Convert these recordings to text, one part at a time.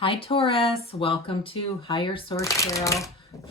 Hi Taurus, welcome to Higher Source Tarot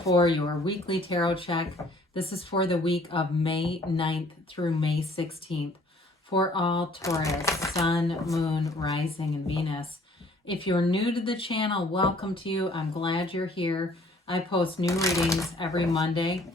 for your weekly tarot check. This is for the week of May 9th through May 16th for all Taurus, Sun, Moon, Rising, and Venus. If you're new to the channel, welcome to you. I'm glad you're here. I post new readings every Monday,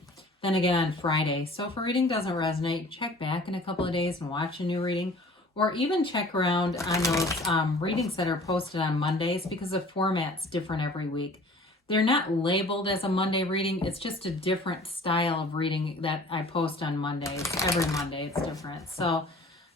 then again on Friday. So if a reading doesn't resonate, check back in a couple of days and watch a new reading. Or even check around on those readings that are posted on Mondays because the format's different every week. They're not labeled as a Monday reading. It's just a different style of reading that I post on Mondays. Every Monday it's different. So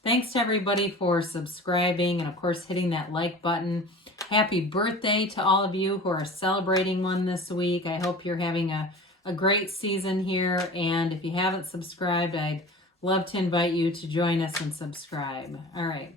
thanks to everybody for subscribing and, of course, hitting that like button. Happy birthday to all of you who are celebrating one this week. I hope you're having a great season here. And if you haven't subscribed, I'd love to invite you to join us and subscribe. All right.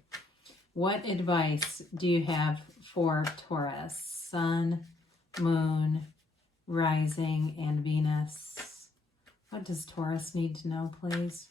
What advice do you have for Taurus, Sun, Moon, Rising, and Venus? What does Taurus need to know, please?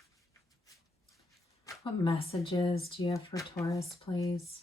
What messages do you have for Taurus, please?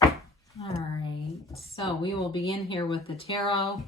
All right. So we will begin here with the tarot.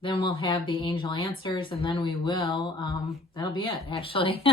Then we'll have the angel answers, and then we will, that'll be it, actually.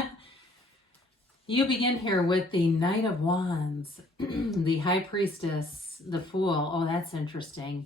You begin here with the Knight of Wands, the High Priestess, the Fool. Oh, that's interesting.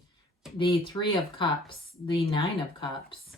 The Three of Cups, the Nine of Cups,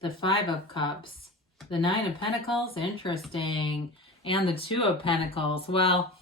the Five of Cups, the Nine of Pentacles, interesting, and the Two of Pentacles. Well,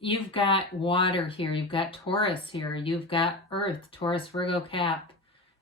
you've got water here, you've got Taurus here, you've got Earth, Taurus, Virgo, Cap.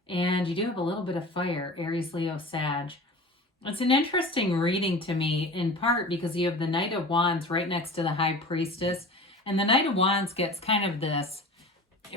And you do have a little bit of fire, Aries, Leo, Sag. It's an interesting reading to me, in part because you have the Knight of Wands right next to the High Priestess. And the Knight of Wands gets kind of this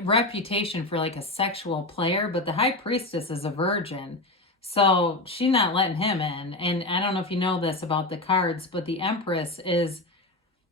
reputation for like a sexual player, but the High Priestess is a virgin. So she's not letting him in. And I don't know if you know this about the cards, but the Empress is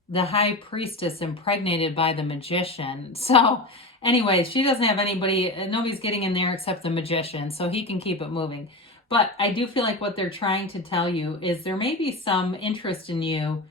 the High Priestess impregnated by the Magician. So anyway, she doesn't have anybody, nobody's getting in there except the Magician, so he can keep it moving. But I do feel like what they're trying to tell you is there may be some interest in you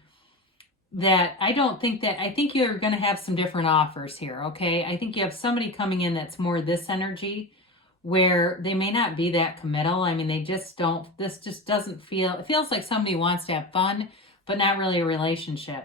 that I think you're going to have some different offers here, okay? I think you have somebody coming in that's more this energy where they may not be that committal. I mean, this just doesn't feel, it feels like somebody wants to have fun, but not really a relationship.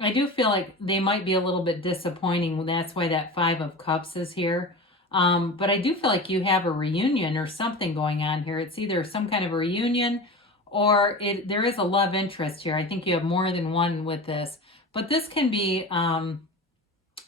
I do feel like they might be a little bit disappointing. That's why that Five of Cups is here. But I do feel like you have a reunion or something going on here. It's either some kind of a reunion or there is a love interest here. I think you have more than one with this. But this can be a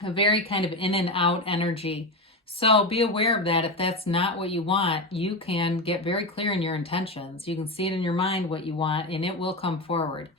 very kind of in and out energy. So be aware of that. If that's not what you want, you can get very clear in your intentions. You can see it in your mind what you want, and it will come forward.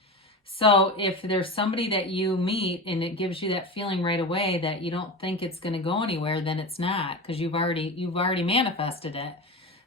So if there's somebody that you meet and it gives you that feeling right away that you don't think it's going to go anywhere, then it's not, because you've already manifested it.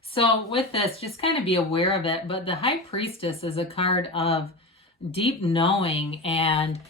So with this, just kind of be aware of it. But the High Priestess is a card of deep knowing, and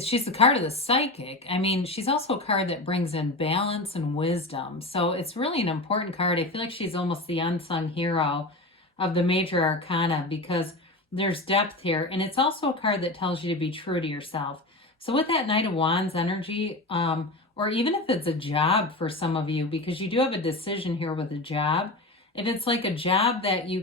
she's the card of the psychic. I mean, she's also a card that brings in balance and wisdom. So it's really an important card. I feel like she's almost the unsung hero of the major arcana because there's depth here, and it's also a card that tells you to be true to yourself. So with that Knight of Wands energy, or even if it's a job for some of you, because you do have a decision here with a job. If it's like a job that you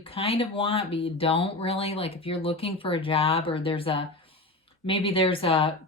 kind of want, but you don't really, like if you're looking for a job, or maybe there's a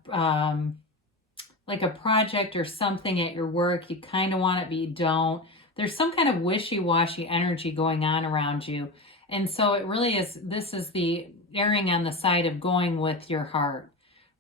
like a project or something at your work, you kind of want it, but you don't. There's some kind of wishy-washy energy going on around you. And so it really is, this is the erring on the side of going with your heart.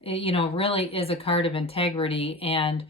It, really is a card of integrity and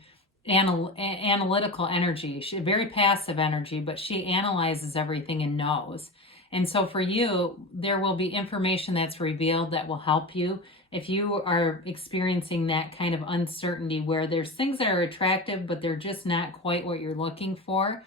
analytical energy. Very passive energy, but she analyzes everything and knows. And so for you, there will be information that's revealed that will help you. If you are experiencing that kind of uncertainty where there's things that are attractive, but they're just not quite what you're looking for.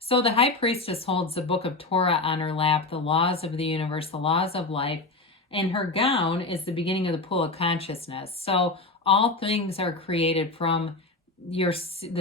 So the High Priestess holds the Book of Torah on her lap, the laws of the universe, the laws of life, and her gown is the beginning of the pool of consciousness. So all things are created from the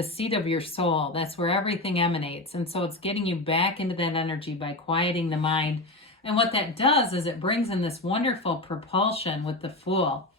seat of your soul. That's where everything emanates. And so it's getting you back into that energy by quieting the mind. And what that does is it brings in this wonderful propulsion with the Fool.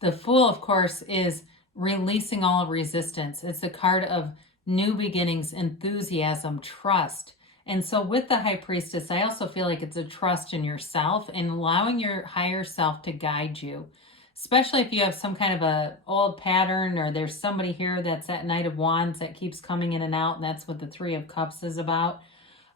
The Fool, of course, is releasing all resistance. It's a card of new beginnings, enthusiasm, trust. And so with the High Priestess, I also feel like it's a trust in yourself and allowing your higher self to guide you. Especially if you have some kind of a old pattern, or there's somebody here that's that Knight of Wands that keeps coming in and out, and that's what the Three of Cups is about.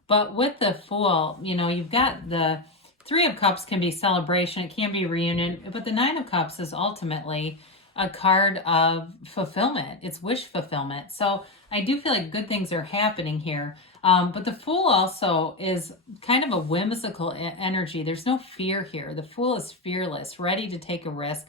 But with the Fool, you know, you've got the Three of Cups can be celebration, it can be reunion, but the Nine of Cups is ultimately a card of fulfillment. It's wish fulfillment. So I do feel like good things are happening here. But the Fool also is kind of a whimsical energy. There's no fear here. The Fool is fearless, ready to take a risk,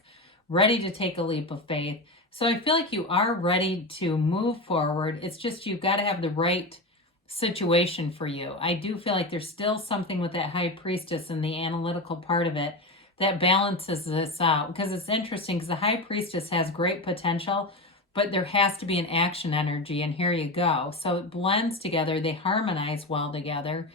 ready to take a leap of faith. So I feel like you are ready to move forward. It's just you've got to have the right situation for you. I do feel like there's still something with that High Priestess and the analytical part of it that balances this out, because it's interesting because the High Priestess has great potential, but there has to be an action energy, and here you go. So it blends together, they harmonize well together.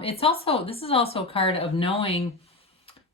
This is also a card of knowing,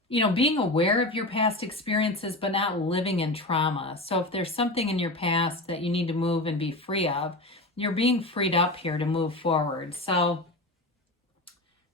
you know, being aware of your past experiences, but not living in trauma. So if there's something in your past that you need to move and be free of, you're being freed up here to move forward. So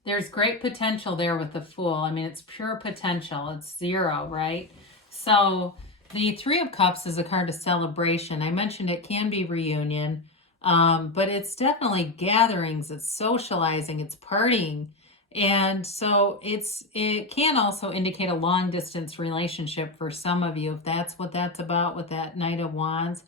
there's great potential there with the Fool. I mean, it's pure potential. It's zero, right? So the Three of Cups is a card of celebration. I mentioned it can be reunion, but it's definitely gatherings, it's socializing, it's partying. And so it can also indicate a long distance relationship for some of you, if that's what that's about with that Knight of Wands.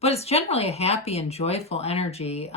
But it's generally a happy and joyful energy.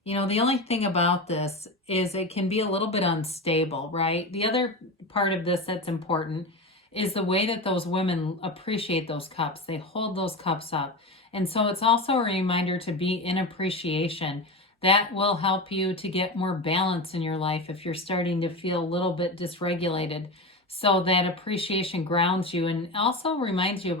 You know, the only thing about this is it can be a little bit unstable, right? The other part of this that's important is the way that those women appreciate those cups. They hold those cups up. And so it's also a reminder to be in appreciation. That will help you to get more balance in your life if you're starting to feel a little bit dysregulated. So that appreciation grounds you and also reminds you of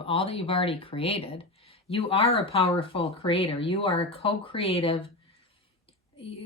all that you've already created. You are a powerful creator. You are a co-creative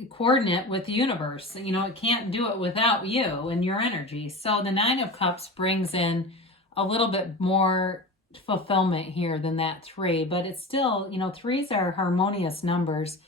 coordinate with the universe. You know, it can't do it without you and your energy. So the Nine of Cups brings in a little bit more fulfillment here than that three, but it's still, you know, threes are harmonious numbers.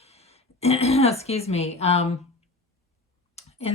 Excuse me. And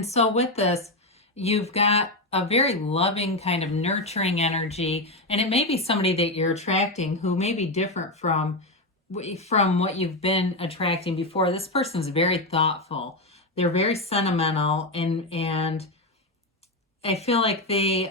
so with this, you've got a very loving kind of nurturing energy, and it may be somebody that you're attracting who may be different from what you've been attracting before. This person's very thoughtful. They're very sentimental, and I feel like they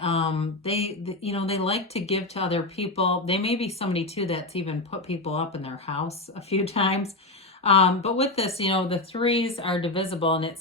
you know, they like to give to other people. They may be somebody too that's even put people up in their house a few times. But with this, you know, the threes are divisible, and it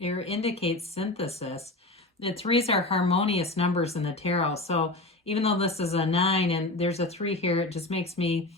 indicates synthesis. The threes are harmonious numbers in the tarot. So even though this is a 9 and there's a 3 here, it just makes me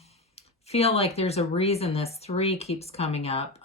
feel like there's a reason this 3 keeps coming up.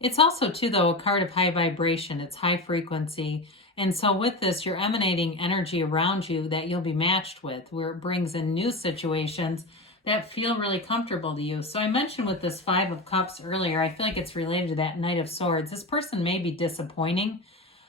It's also too, though, a card of high vibration. It's high frequency. And so with this, you're emanating energy around you that you'll be matched with, where it brings in new situations that feel really comfortable to you. So I mentioned with this 5 of Cups earlier, I feel like it's related to that Knight of Swords. This person may be disappointing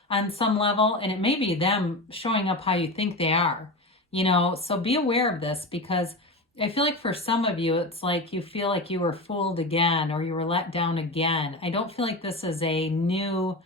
on some level, and it may be them showing up how you think they are, you know, so be aware of this, because I feel like for some of you, it's like you feel like you were fooled again, or you were let down again. I don't feel like this is a new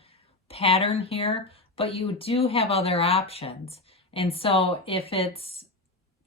pattern here, but you do have other options. And so if it's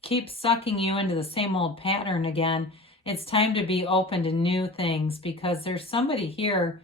keeps sucking you into the same old pattern again, it's time to be open to new things, because there's somebody here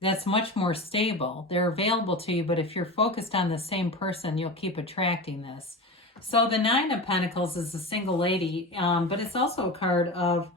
that's much more stable. They're available to you, but if you're focused on the same person, you'll keep attracting this. So the 9 of Pentacles is a single lady, but it's also a card of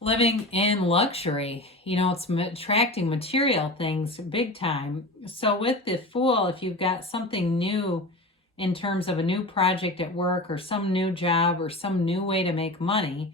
living in luxury. You know, it's attracting material things big time. So with the Fool, if you've got something new in terms of a new project at work, or some new job, or some new way to make money,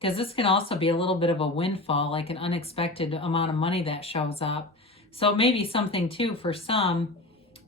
because this can also be a little bit of a windfall, like an unexpected amount of money that shows up. So it may be something too for some,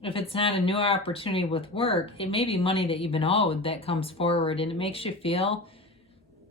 if it's not a new opportunity with work, it may be money that you've been owed that comes forward, and it makes you feel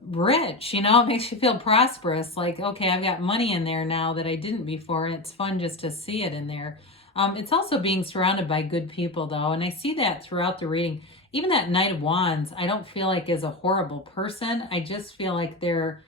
rich, you know, it makes you feel prosperous, like, okay, I've got money in there now that I didn't before, and it's fun just to see it in there. It's also being surrounded by good people, though, and I see that throughout the reading. Even that Knight of Wands, I don't feel like is a horrible person. I just feel like they're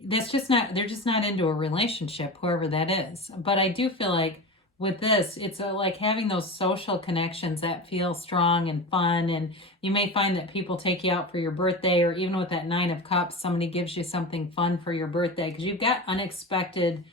that's just not, they're just not into a relationship, whoever that is. But I do feel like with this, it's like having those social connections that feel strong and fun. And you may find that people take you out for your birthday, or even with that Nine of Cups, somebody gives you something fun for your birthday, because you've got unexpected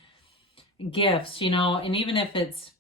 gifts, you know. And even if it's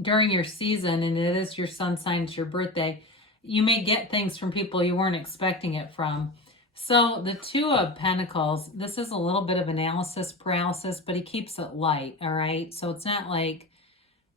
during your season and it is your sun sign, it's your birthday, you may get things from people you weren't expecting it from. So the Two of Pentacles, this is a little bit of analysis paralysis, but he keeps it light, all right? So it's not like,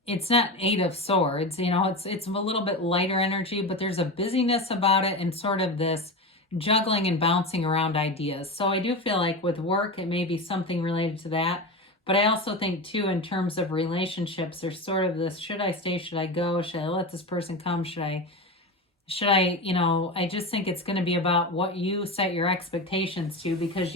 it's not Eight of Swords, you know, it's a little bit lighter energy, but there's a busyness about it and sort of this juggling and bouncing around ideas. So I do feel like with work, it may be something related to that. But I also think too, in terms of relationships, there's sort of this, should I stay, should I go, should I let this person come, should I, you know, I just think it's going to be about what you set your expectations to, because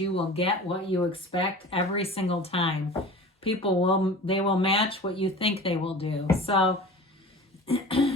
you will get what you expect every single time. People will, they will match what you think they will do. So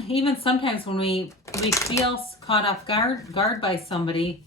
even sometimes when we feel caught off guard by somebody,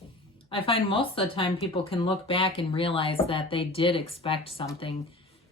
I find most of the time people can look back and realize that they did expect something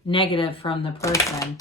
negative from the person.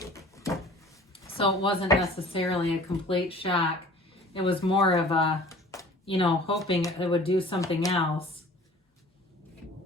So it wasn't necessarily a complete shock. It was more of a, you know, hoping it would do something else.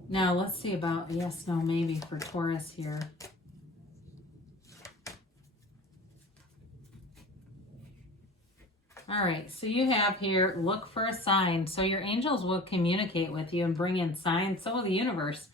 Now let's see about yes, no, maybe for Taurus here. All right, so you have here, look for a sign. So your angels will communicate with you and bring in signs. So will the universe.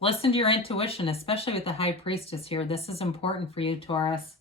Listen to your intuition, especially with the High Priestess here. This is important for you, Taurus.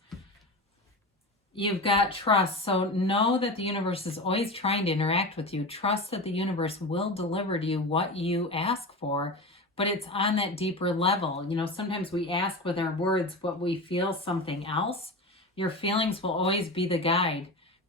You've got trust. So know that the universe is always trying to interact with you. Trust that the universe will deliver to you what you ask for, but it's on that deeper level. You know, sometimes we ask with our words what we feel something else. Your feelings will always be the guide.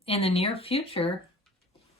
In the near future,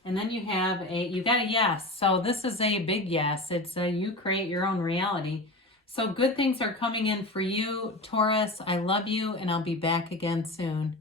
and then you got a yes. So this is a big yes. It's a, you create your own reality. So good things are coming in for you, Taurus. I love you, and I'll be back again soon.